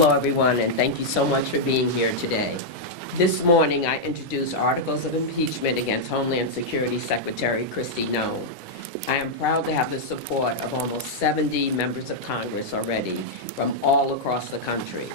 Hello, everyone, and thank you so much for being here today. This morning, I introduced articles of impeachment against Homeland Security Secretary Kristi Noem. I am proud to have the support of almost 70 members of Congress already from all across the country.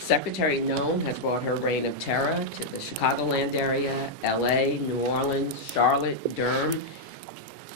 Secretary Noem has brought her reign of terror to the Chicagoland area, LA, New Orleans, Charlotte, Durham,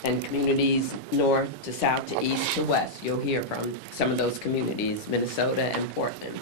and communities north to south to east to west. You'll hear from some of those communities, Minnesota and Portland.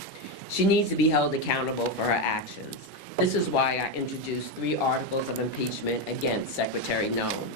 She needs to be held accountable for her actions. This is why I introduced 3 articles of impeachment against Secretary Noem.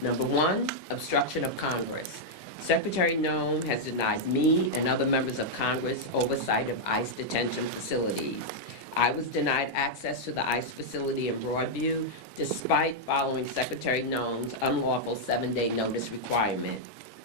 Number 1, obstruction of Congress. Secretary Noem has denied me and other members of Congress oversight of ICE detention facilities. I was denied access to the ICE facility in Broadview despite following Secretary Noem's unlawful 7-day notice requirement.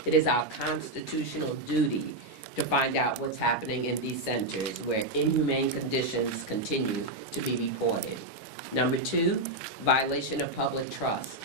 It is our constitutional duty to find out what's happening in these centers where inhumane conditions continue to be reported. Number 2, violation of public trust.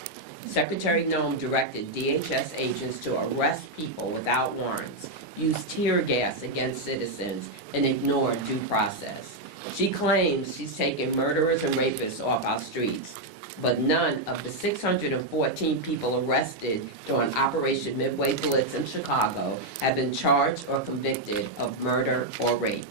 Secretary Noem directed DHS agents to arrest people without warrants, use tear gas against citizens, and ignore due process. She claims she's taken murderers and rapists off our streets, but none of the 614 people arrested during Operation Midway Blitz in Chicago have been charged or convicted of murder or rape.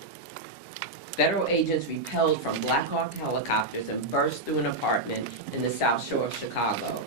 Federal agents repelled from Black Hawk helicopters and burst through an apartment in the South Shore of Chicago.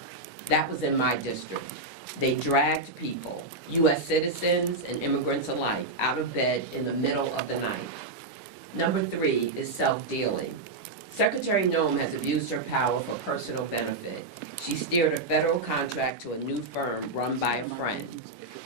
That was in my district. They dragged people, U.S. citizens and immigrants alike, out of bed in the middle of the night. Number 3 is self-dealing. Secretary Noem has abused her power for personal benefit. She steered a federal contract to a new firm run by a friend.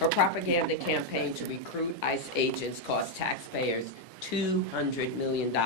Her propaganda campaign to recruit ICE agents cost taxpayers $200 million.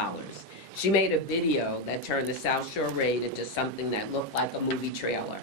She made a video that turned the South Shore raid into something that looked like a movie trailer.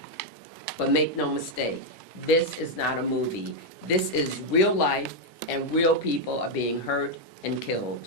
But make no mistake, this is not a movie. This is real life, and real people are being hurt and killed.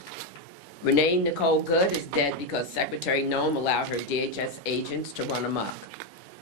Renee Nicole Good is dead because Secretary Noem allowed her DHS agents to run amok.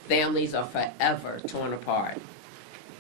Families are forever torn apart.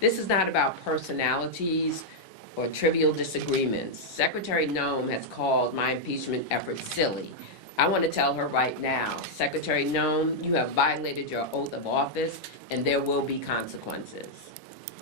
This is not about personalities or trivial disagreements. Secretary Noem has called my impeachment efforts silly. I want to tell her right now, Secretary Noem, you have violated your oath of office, and there will be consequences.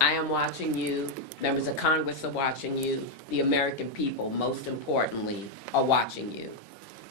I am watching you, members of Congress are watching you, the American people, most importantly, are watching you.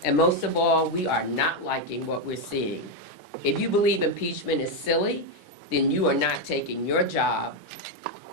And most of all, we are not liking what we're seeing. If you believe impeachment is silly, then you are not taking your job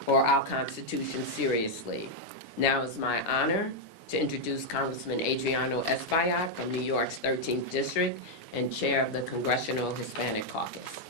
or our Constitution seriously. Now it's my honor to introduce Congressman Adriano Espaillat from New York's 13th District and Chair of the Congressional Hispanic Caucus.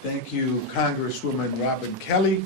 Thank you, Congresswoman Robin Kelly.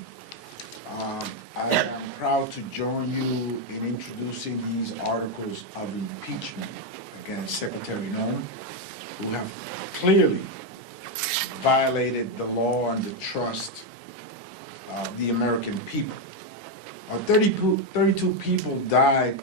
I am proud to join you in introducing these articles of impeachment against Secretary Noem, who have clearly violated the law and the trust of the American people. 32 people died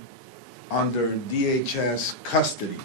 under DHS custody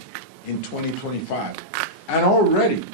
in 2025, and already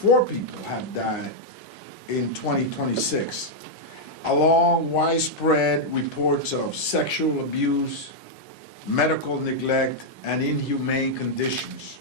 4 people have died in 2026, along widespread reports of sexual abuse, medical neglect, and inhumane conditions.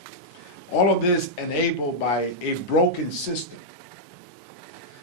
All of this enabled by a broken system.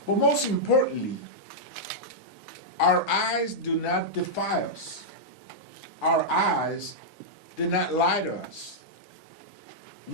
But most importantly, our eyes do not defy us. Our eyes did not lie to us.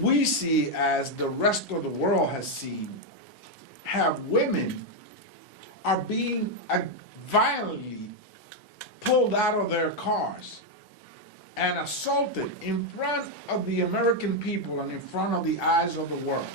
We see, as the rest of the world has seen, how women are being violently pulled out of their cars and assaulted in front of the American people and in front of the eyes of the world.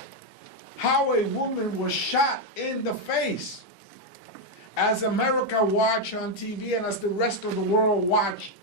How a woman was shot in the face as America watched on TV and as the rest of the world watched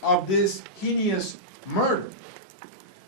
of this heinous murder.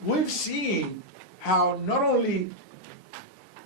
We've seen how not only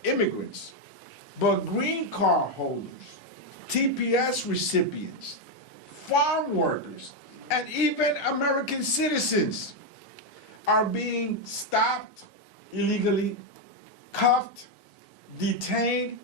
immigrants, but green card holders, TPS recipients, farm workers, and even American citizens are being stopped illegally, cuffed, detained,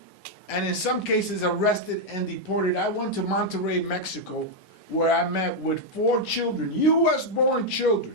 and in some cases arrested and deported. I went to Monterrey, Mexico where I met with 4 children, US-born children,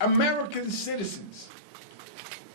American citizens,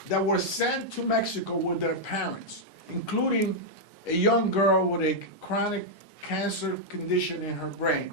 that were sent to Mexico with their parents, including a young girl with a chronic cancer condition in her brain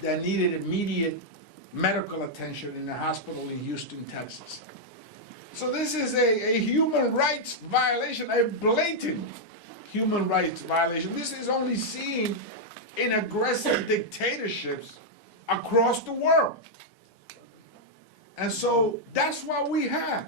that needed immediate medical attention in a hospital in Houston, Texas. So this is a human rights violation, a blatant human rights violation. This is only seen in aggressive dictatorships across the world. And so that's what we have.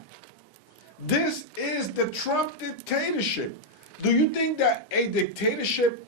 This is the Trump dictatorship. Do you think that a dictatorship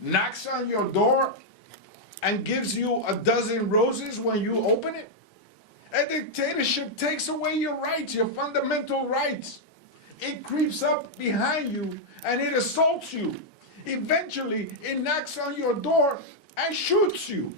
knocks on your door and gives you a dozen roses when you open it? A dictatorship takes away your rights, your fundamental rights. It creeps up behind you and it assaults you. Eventually, it knocks on your door and shoots you.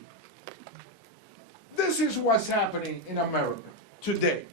This is what's happening in America today.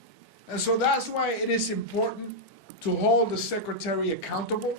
And so that's why it is important to hold the secretary accountable.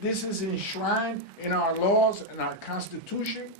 This is enshrined in our laws and our Constitution.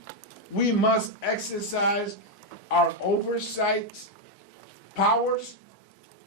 We must exercise our oversight powers.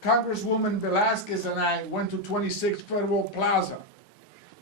Congresswoman Velasquez and I went to 26 Federal Plaza,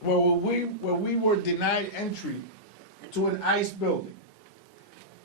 where we were denied entry to an ICE building.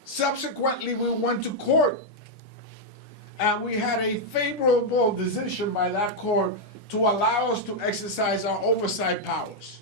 Subsequently, we went to court, and we had a favorable decision by that court to allow us to exercise our oversight powers.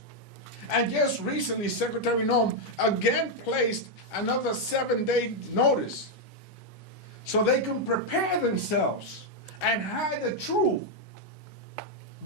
And just recently, Secretary Noem again placed another 7-day notice so they can prepare themselves and hide the truth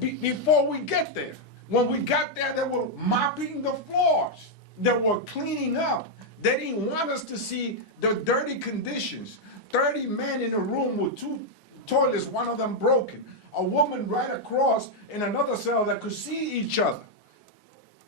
before we get there. When we got there, they were mopping the floors. They were cleaning up. They didn't want us to see the dirty conditions. 30 men in a room with 2 toilets, one of them broken. A woman right across in another cell that could see each other.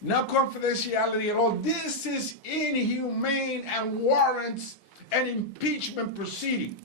No confidentiality at all. This is inhumane and warrants an impeachment proceeding.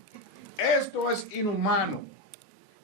Esto es inhumano.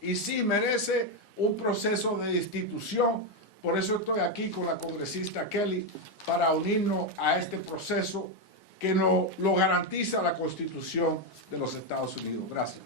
Y sí merece un proceso de destitución. Por eso estoy aquí con la congresista Kelly para unirnos a este proceso que lo garantiza la Constitución de los Estados Unidos. Gracias.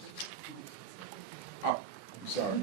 Oh, I'm sorry.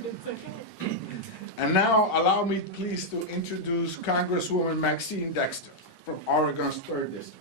And now allow me please to introduce Congresswoman Maxine Dexter from Oregon's 3rd District.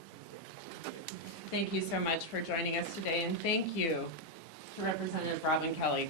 Thank you so much for joining us today, and thank you to Representative Robin Kelly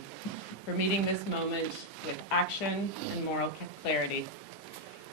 for meeting this moment with action and moral clarity.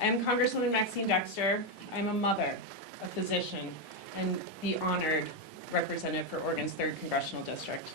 I am Congresswoman Maxine Dexter. I'm a mother, a physician, and the honored representative for Oregon's 3rd Congressional District.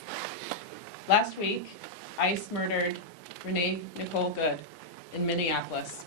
Last week, ICE murdered Renee Nicole Good in Minneapolis.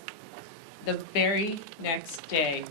The very next day,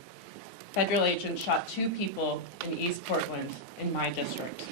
federal agents shot 2 people in East Portland in my district.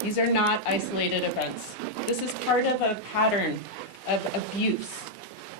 These are not isolated events. This is part of a pattern of abuse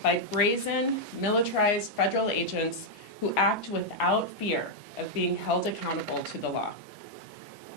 by brazen, militarized federal agents who act without fear of being held accountable to the law.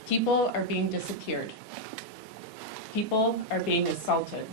People are being disappeared. People are being assaulted.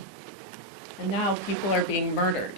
And now people are being murdered.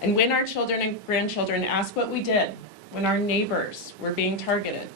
And when our children and grandchildren ask what we did when our neighbors were being targeted,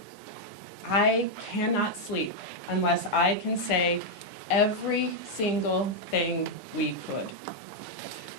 I cannot sleep unless I can say every single thing we could.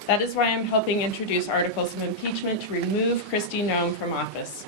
That is why I'm helping introduce articles of impeachment to remove Kristi Noem from office.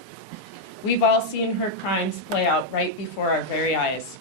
We've all seen her crimes play out right before our very eyes.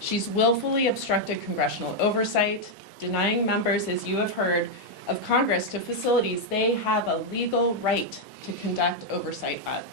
She's willfully obstructed congressional oversight, denying members, as you have heard, of Congress to facilities they have a legal right to conduct oversight of.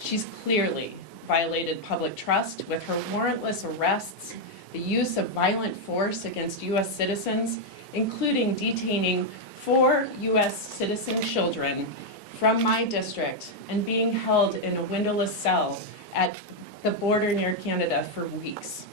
She's clearly violated public trust with her warrantless arrests, the use of violent force against U.S. citizens, including detaining 4 U.S. citizen children from my district and being held in a windowless cell at the border near Canada for weeks.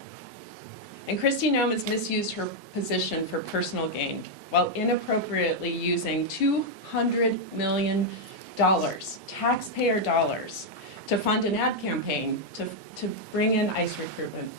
And Kristi Noem has misused her position for personal gain while inappropriately using $200 million, taxpayer dollars, to fund an ad campaign to bring in ICE recruitment.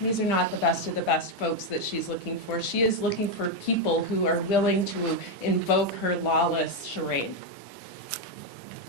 These are not the best of the best folks that she's looking for. She is looking for people who are willing to invoke her lawless charade.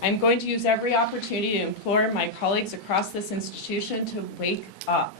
I'm going to use every opportunity to implore my colleagues across this institution to wake up.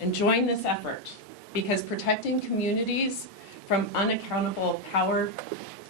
and join this effort, because protecting communities from unaccountable power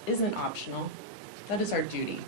isn't optional. That is our duty.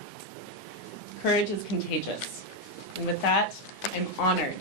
Courage is contagious. And with that, I'm honored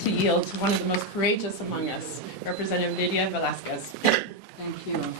to yield to one of the most courageous among us, Representative Lydia Velasquez. Thank you.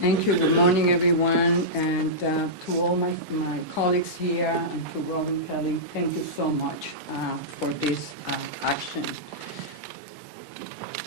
Thank you. Good morning, everyone. And to all my colleagues here and to Robin Kelly, thank you so much for this action.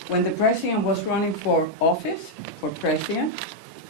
When the president was running for office, for president,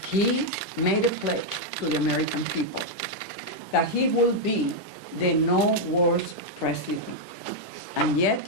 he made a pledge to the American people that he will be the no wars president. And yet,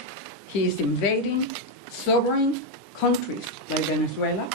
he is invading sovereign countries like Venezuela,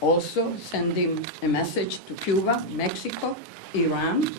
also sending a message to Cuba, Mexico, Iran,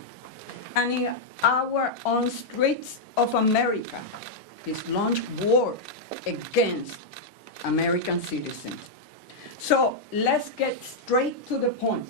and in our own streets of America, he's launched war against American citizens. So let's get straight to the point.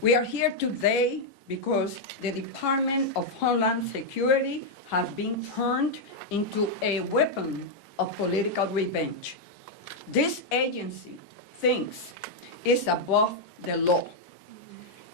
We are here today because the Department of Homeland Security has been turned into a weapon of political revenge. This agency thinks it's above the law.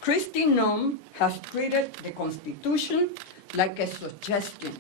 Kristi Noem has treated the Constitution like a suggestion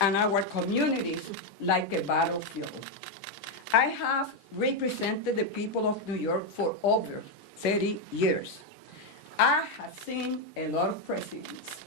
and our communities like a battlefield. I have represented the people of New York for over 30 years. I have seen a lot of presidents,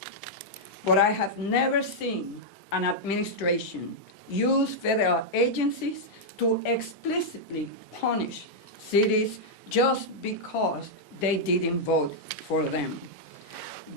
but I have never seen an administration use federal agencies to explicitly punish cities just because they didn't vote for them.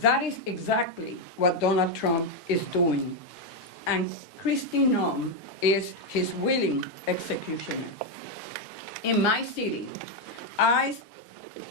That is exactly what Donald Trump is doing, and Kristi Noem is his willing executioner. In my city, ICE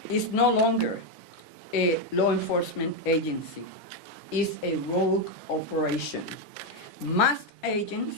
is no longer a law enforcement agency. It's a rogue operation. Masked agents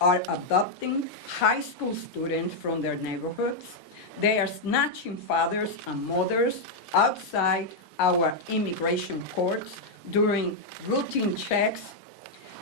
are abducting high school students from their neighborhoods. They are snatching fathers and mothers outside our immigration courts during routine checks,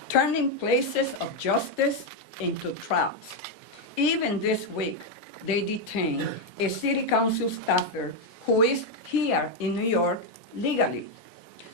turning places of justice into traps. Even this week, they detained a city council staffer who is here in New York legally.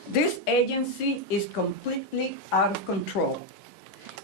This agency is completely out of control.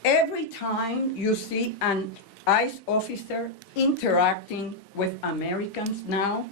Every time you see an ICE officer interacting with Americans now,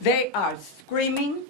they are screaming,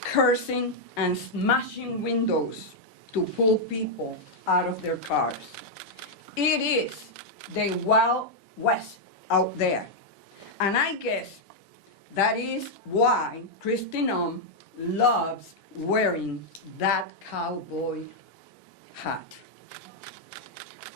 cursing, and smashing windows to pull people out of their cars. It is the Wild West out there. And I guess that is why Kristi Noem loves wearing that cowboy hat.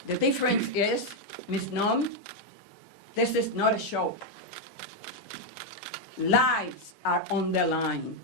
The difference is, Ms. Noem, this is not a show. Lives are on the line.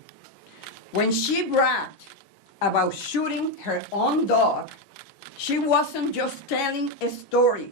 When she bragged about shooting her own dog, she wasn't just telling a story.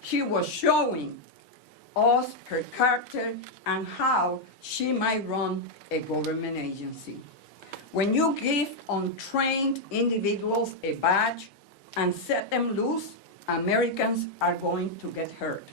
She was showing us her character and how she might run a government agency. When you give untrained individuals a badge and set them loose, Americans are going to get hurt.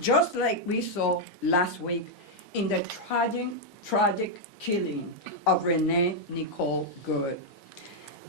Just like we saw last week in the tragic killing of Renee Nicole Good.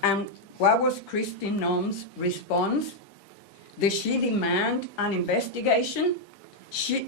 And what was Kristi Noem's response? Did she demand an investigation?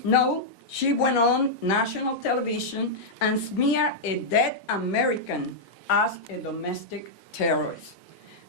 No, she went on national television and smeared a dead American as a domestic terrorist.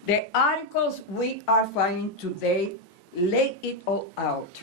The articles we are filing today lay it all out.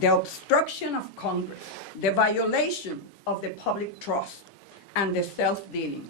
The obstruction of Congress, the violation of the public trust, and the self-dealing.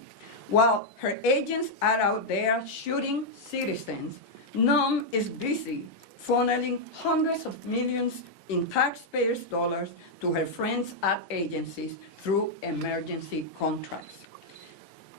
While her agents are out there shooting citizens, Noem is busy funneling hundreds of millions in taxpayers' dollars to her friends at agencies through emergency contracts.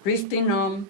Kristi Noem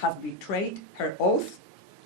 has betrayed her oath,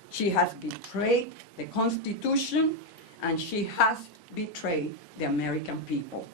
she has betrayed the Constitution, and she has betrayed the American people.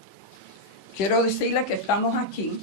Quiero decirle que estamos aquí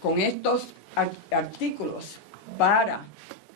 con estos artículos para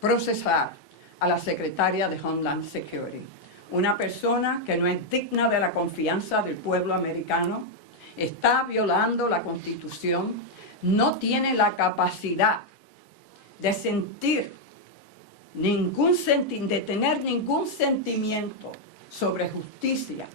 procesar a la secretaria de Homeland Security. una persona que no es digna de la confianza del pueblo americano, está violando la Constitución, no tiene la capacidad de sentir de tener ningún sentimiento sobre justicia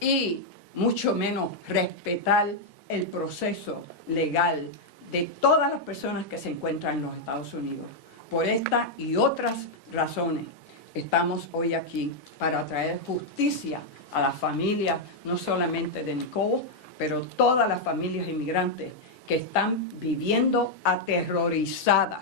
y mucho menos respetar el proceso legal de todas las personas que se encuentran en los Estados Unidos. Por esta y otras razones estamos hoy aquí para traer justicia a las familias, no solamente de Nicole, pero todas las familias inmigrantes que están viviendo aterrorizadas.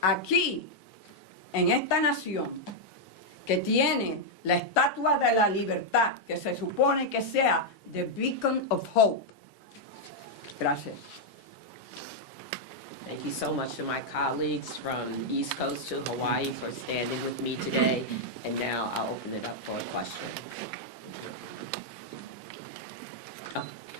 Aquí, en esta nación, que tiene la estatua de la libertad, que se supone que sea the beacon of hope. Gracias. Thank you so much to my colleagues from East Coast to Hawaii for standing with me today. And now I'll open it up for a question.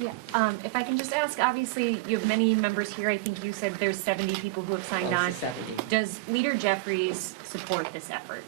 Yeah, if I can just ask, obviously, you have many members here. I think you said there's 70 people who have signed Close on. to 70. Does Leader Jeffries support this effort?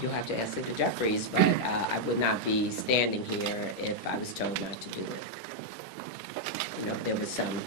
You'll have to ask Leader Jeffries, but I would not be standing here if I was told not to do it. You know, there was some,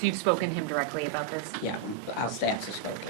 So you've spoken to him directly about this? yeah, our staffs have spoken.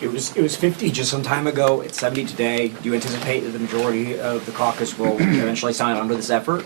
It was 50 just some time ago. It's 70 today. Do you anticipate that the majority of the caucus will eventually sign on to this effort?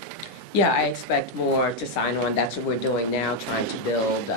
Yeah, I expect more to sign on. That's what we're doing now, trying to build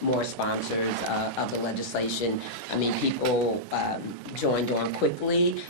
more sponsors of the legislation. I mean, people joined on quickly.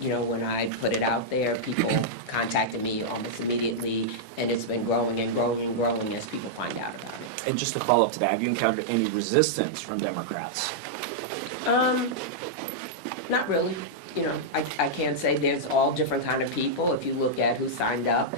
You know, when I put it out there, people contacted me almost immediately, and it's been growing and growing and growing as people find out about it. And just to follow up to that, have you encountered any resistance from Democrats? Not really. You know, I can't say there's all different kind of people. If you look at who signed up,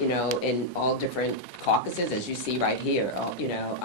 you know, in all different caucuses, as you see right here, you know,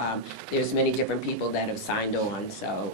there's many different people that have signed on, so,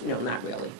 you know, not really.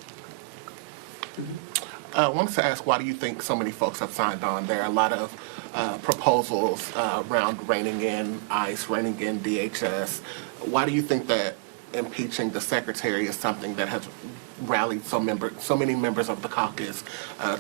I wanted to ask, why do you think so many folks have signed on? There are a lot of proposals around reining in ICE, reining in DHS. Why do you think that impeaching the secretary is something that has rallied so many members of the caucus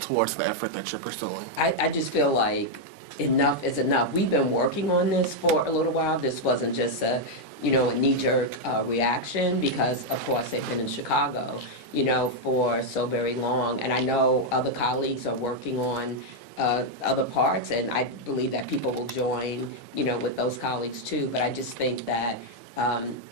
towards the effort that you're pursuing? I just feel like enough is enough. We've been working on this for a little while. This wasn't just a, you know, a knee-jerk reaction because, of course, they've been in Chicago, you know, for so very long. And I know other colleagues are working on other parts, and I believe that people will join, you know, with those colleagues too. But I just think that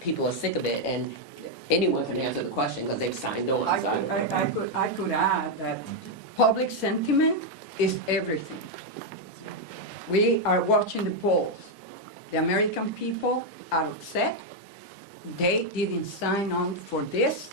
people are sick of it, and anyone can answer the question because they've signed on. I could add that public sentiment is everything. We are watching the polls. The American people are upset. They didn't sign on for this.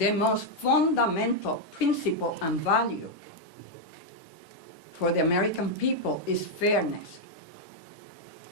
The most fundamental principle and value for the American people is fairness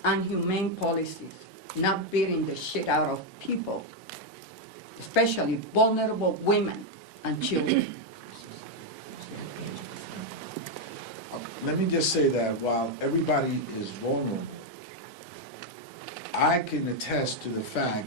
and humane policies, not beating the shit out of people, especially vulnerable women and children. Let me just say that while everybody is vulnerable, I can attest to the fact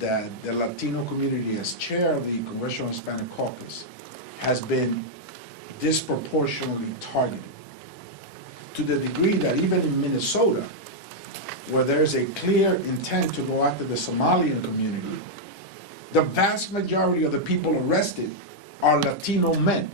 that the Latino community, as chair of the Congressional Hispanic Caucus, has been disproportionately targeted, to the degree that even in Minnesota, where there's a clear intent to go after the Somalian community, the vast majority of the people arrested are Latino men.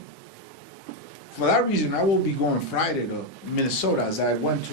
For that reason, I will be going Friday to Minnesota, as I went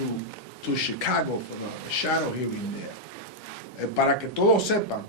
to Chicago for the shadow hearing there. Para que todos sepan,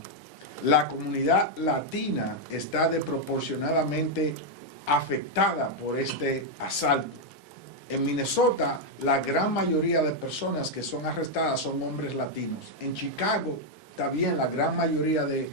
la comunidad latina está desproporcionadamente afectada por este asalto. En Minnesota, la gran mayoría de personas que son arrestadas son hombres latinos. En Chicago, también la gran mayoría de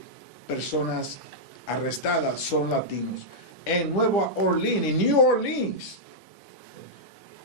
personas arrestadas son latinos. En Nueva Orleans, in New Orleans,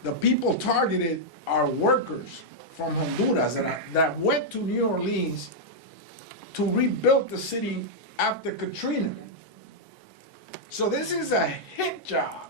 the people targeted are workers from Honduras that went to New Orleans to rebuild the city after Katrina. So this is a hit job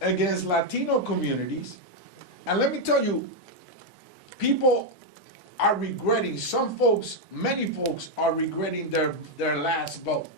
against Latino communities. And let me tell you, people are regretting, some folks, many folks are regretting their last vote.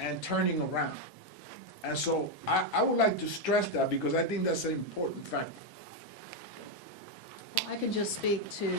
and turning around. And so I would like to stress that because I think that's an important factor. Well, I can just speak to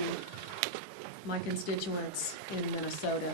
my constituents in Minnesota.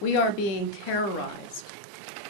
We are being terrorized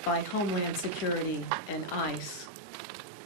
by Homeland Security and ICE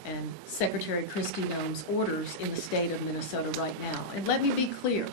and Secretary Kristi Noem's orders in the state of Minnesota right now. And let me be clear,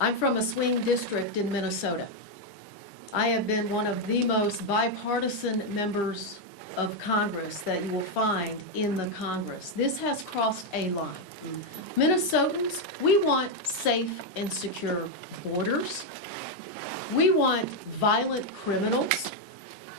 I'm from a swing district in Minnesota. I have been one of the most bipartisan members of Congress that you will find in the Congress. This has crossed a line. Minnesotans, we want safe and secure borders. We want violent criminals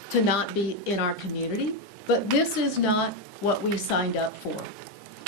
to not be in our community, but this is not what we signed up for.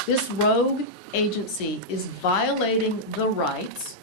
This rogue agency is violating the rights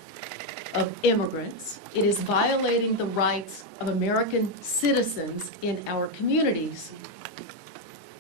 of immigrants. It is violating the rights of American citizens in our communities.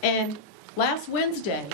And last Wednesday,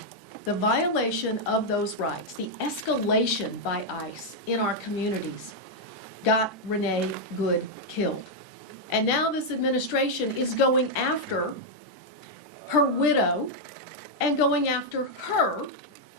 the violation of those rights, the escalation by ICE in our communities, got Renee Good killed. And now this administration is going after her widow and going after her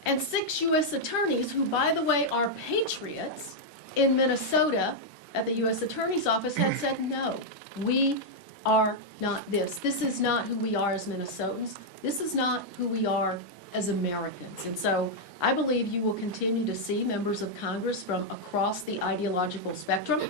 and 6 U.S. attorneys who, by the way, are patriots in Minnesota at the U.S. Attorney's Office had said, no, we are not this. This is not who we are as Minnesotans. This is not who we are as Americans. And so I believe you will continue to see members of Congress from across the ideological spectrum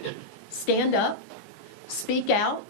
stand up, speak out,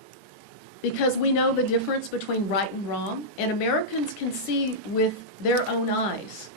because we know the difference between right and wrong, and Americans can see with their own eyes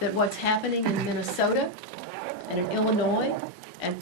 that what's happening in Minnesota and in Illinois and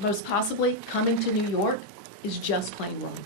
most possibly coming to New York is just plain wrong.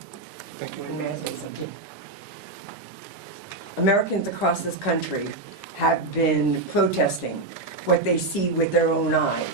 May I say something? Americans across this country have been protesting what they see with their own eyes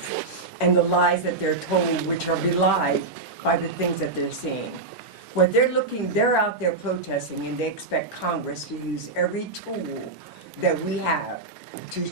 and the lies that they're told, which are belied by the things that they're seeing. What they're out there protesting, and they expect Congress to use every tool that we have to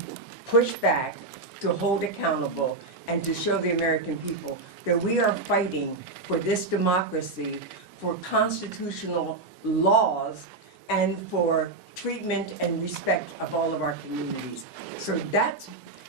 push back, to hold accountable, and to show the American people that we are fighting for this democracy, for constitutional laws, and for treatment and respect of all of our communities. So that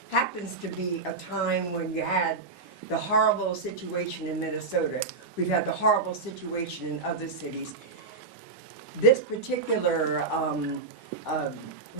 happens to be a time when you had the horrible situation in Minnesota. We've had the horrible situation in other cities. This particular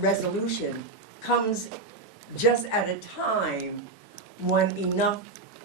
resolution comes just at a time when enough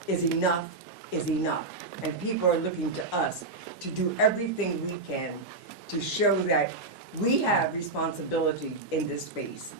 is enough is enough. And people are looking to us to do everything we can to show that we have responsibility in this space.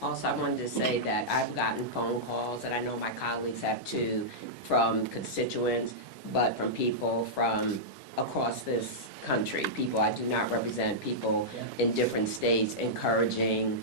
Also, I wanted to say that I've gotten phone calls, and I know my colleagues have too, from constituents, but from people from across this country. People I do not represent, people in different states encouraging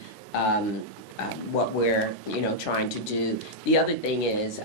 what we're, trying to do. The other thing is,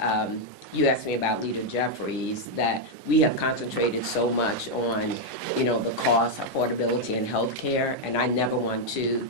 you asked me about Leader Jeffries, that we have concentrated so much on, the cost, affordability, and health care, and I never want to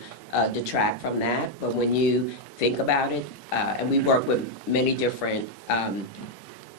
detract from that. But when you think about it, and we work with many different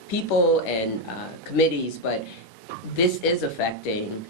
people and committees, but this is affecting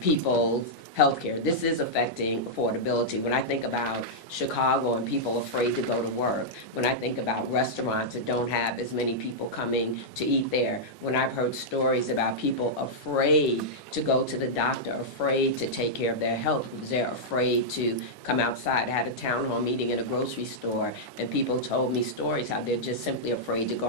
people's healthcare. This is affecting affordability. When I think about Chicago and people afraid to go to work, when I think about restaurants that don't have as many people coming to eat there, when I've heard stories about people afraid to go to the doctor, afraid to take care of their health because they're afraid to come outside. I had a town hall meeting in a grocery store, and people told me stories how they're just simply afraid to go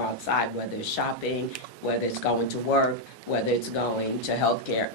outside, whether it's shopping, whether it's going to work, whether it's going to healthcare,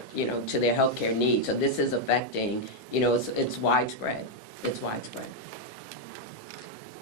to their healthcare needs. So this is affecting, it's widespread. It's widespread.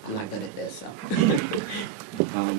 I'm not good at this, so.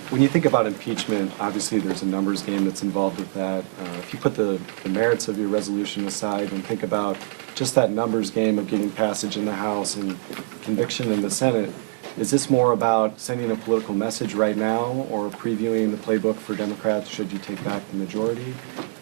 When you think about impeachment, obviously there's a numbers game that's involved with that. If you put the merits of your resolution aside and think about just that numbers game of getting passage in the House and conviction in the Senate, is this more about sending a political message right now or previewing the playbook for Democrats should you take back the majority?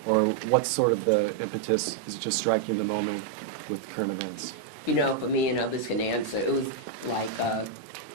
Or what's sort of the impetus? Is it just striking the moment with current events? For me, and others can answer, it was like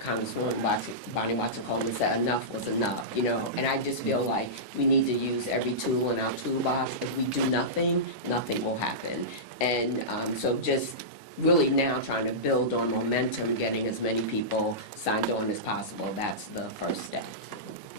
Congresswoman Bonnie Watson-Coleman said, enough was enough, you know? And I just feel like we need to use every tool in our toolbox. If we do nothing, nothing will happen. And so just really now trying to build on momentum, getting as many people signed on as possible, that's the first step.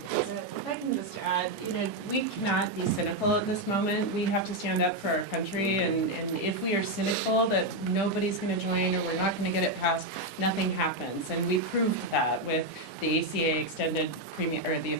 If I can just add, you know, we cannot be cynical at this moment. We have to stand up for our country, and if we are cynical that nobody's gonna join or we're not gonna get it passed, nothing happens. And we proved that with the ACA extended premium, or the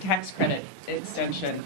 tax credit extension.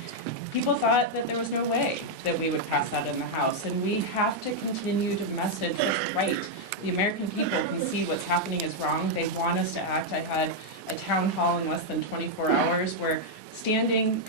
People thought that there was no way that we would pass that in the House, and we have to continue to message what's right. The American people can see what's happening is wrong. They want us to act. I had a town hall in less than 24 hours where standing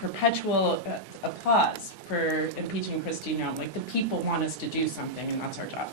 perpetual applause for impeaching Kristi Noem. Like, the people want us to do something, and that's our job.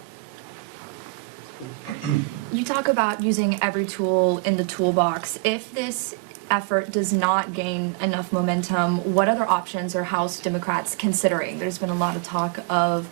You talk about using every tool in the toolbox. If this effort does not gain enough momentum, what other options are House Democrats considering? There's been a lot of talk of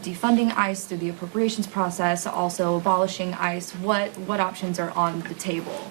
defunding ICE through the appropriations process, also abolishing ICE. What options are on the table?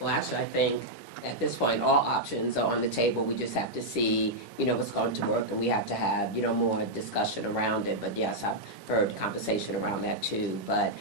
Well, actually, I think at this point, all options are on the table. We just have to see, you know, what's going to work, and we have to have, you know, more discussion around it. But yes, I've heard conversation around that too. But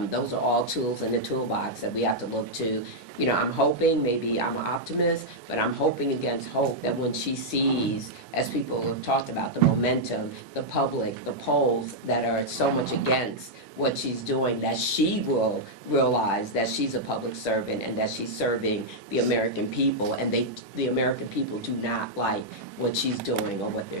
those are all tools in the toolbox that we have to look to. You know, I'm hoping, maybe I'm an optimist, but I'm hoping against hope that when she sees, as people have talked about, the momentum, the public, the polls that are so much against what she's doing, that she will realize that she's a public servant and that she's serving the American people, and the American people do not like what she's doing or what they're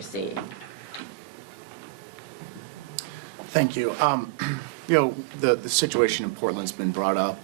seeing. Thank you. You know, the situation in Portland's been brought up.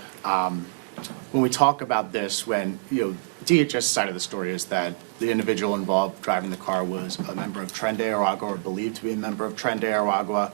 When we talk about this, when, you know, DHS side of the story is that the individual involved driving the car was a member of Tren de Aragua, or believed to be a member of Tren de Aragua.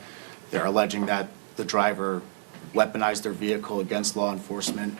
They're alleging that the driver weaponized their vehicle against law enforcement.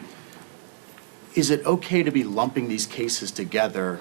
Is it okay to be lumping these cases together,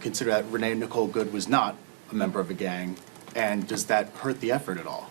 consider that Renee Nicole Good was not a member of a gang, and does that hurt the effort at all?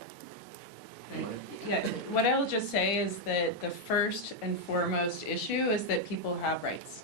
Yeah, what I'll just say is that the first and foremost issue is that people have rights.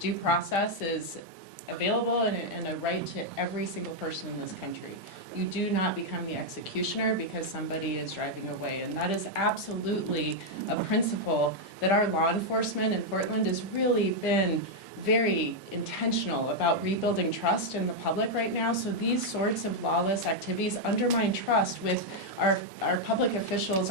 Due process is available and a right to every single person in this country. You do not become the executioner because somebody is driving away, and that is absolutely a principle that our law enforcement in Portland has really been very intentional about rebuilding trust in the public right now. So these sorts of lawless activities undermine trust with our public officials,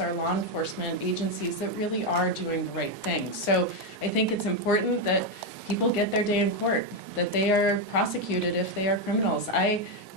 our law enforcement agencies that really are doing the right thing. So I think it's important that people get their day in court, that they are prosecuted if they are criminals.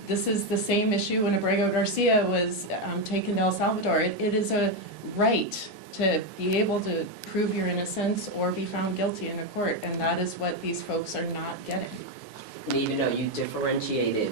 This is the same issue when Abrego Garcia was taken to El Salvador. It is a right to be able to prove your innocence or be found guilty in a court, and that is what these folks are not getting. And even though you differentiated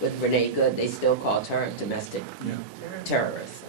with Renee Good, they still called her a domestic terrorist. So,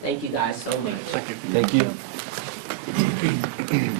thank you guys so much. Thank you. Thank you.